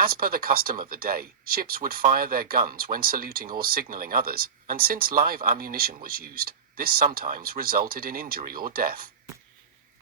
As per the custom of the day, ships would fire their guns when saluting or signaling others, and since live ammunition was used, this sometimes resulted in injury or death.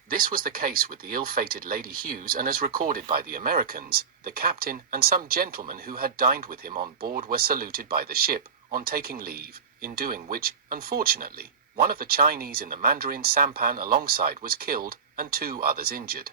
This was the case with the ill-fated Lady Hughes, and as recorded by the Americans, the captain and some gentlemen who had dined with him on board were saluted by the ship on taking leave, in doing which, unfortunately, one of the Chinese in the Mandarin sampan alongside was killed, and 2 others injured.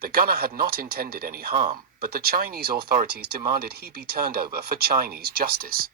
The gunner had not intended any harm, but the Chinese authorities demanded he be turned over for Chinese justice.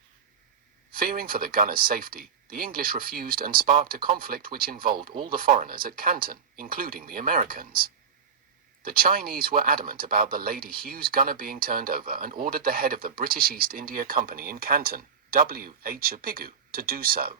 Fearing for the gunner's safety, the English refused and sparked a conflict which involved all the foreigners at Canton, including the Americans. The Chinese were adamant about the Lady Hughes gunner being turned over and ordered the head of the British East India Company in Canton, W.H. Pigou, to do so.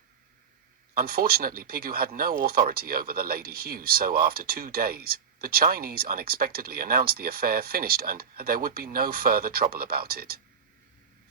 Unfortunately, Pigou had no authority over the Lady Hughes, so after 2 days, the Chinese unexpectedly announced the affair finished and there would be no further trouble about it.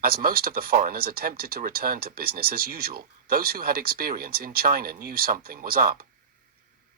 As most of the foreigners attempted to return to business as usual, those who had experience in China knew something was up.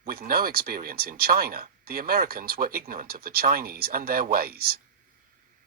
With no experience in China, the Americans were ignorant of the Chinese and their ways.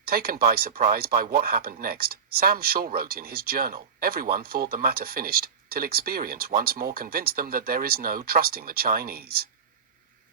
Taken by surprise by what happened next, Sam Shaw wrote in his journal, "Everyone thought the matter finished, till experience once more convinced them that there is no trusting the Chinese."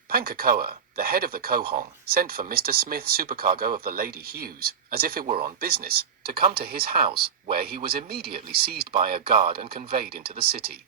Pankakoa, the head of the Kohong, sent for Mr. Smith, supercargo of the Lady Hughes, as if it were on business, to come to his house, where he was immediately seized by a guard and conveyed into the city.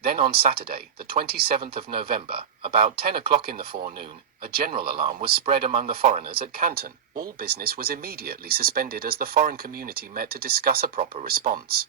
Then on Saturday, the 27th of November, about 10 o'clock in the forenoon, a general alarm was spread among the foreigners at Canton. All business was immediately suspended as the foreign community met to discuss a proper response.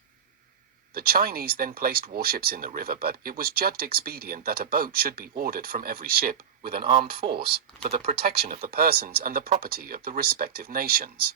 The Chinese then placed warships in the river, but it was judged expedient that a boat should be ordered from every ship, with an armed force, for the protection of the persons and the property of the respective nations.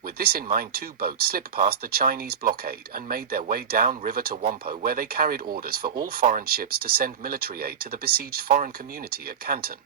With this in mind, 2 boats slipped past the Chinese blockade and made their way down river to Whampoa, where they carried orders for all foreign ships to send military aid to the besieged foreign community at Canton.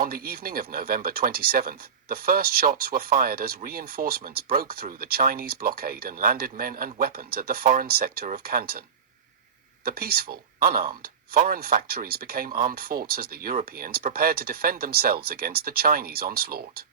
On the evening of November 27th, the first shots were fired as reinforcements broke through the Chinese blockade and landed men and weapons at the foreign sector of Canton. The peaceful, unarmed, foreign factories became armed forts as the Europeans prepared to defend themselves against the Chinese onslaught.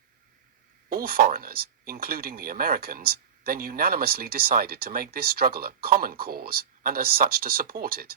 All foreigners, including the Americans, then unanimously decided to make this struggle a common cause, and as such to support it.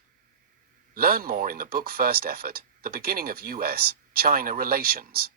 Learn more in the book First Effort, The Beginning of U.S. China Relations.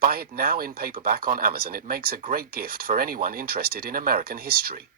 Buy it now in paperback on Amazon. It makes a great gift for anyone interested in American history.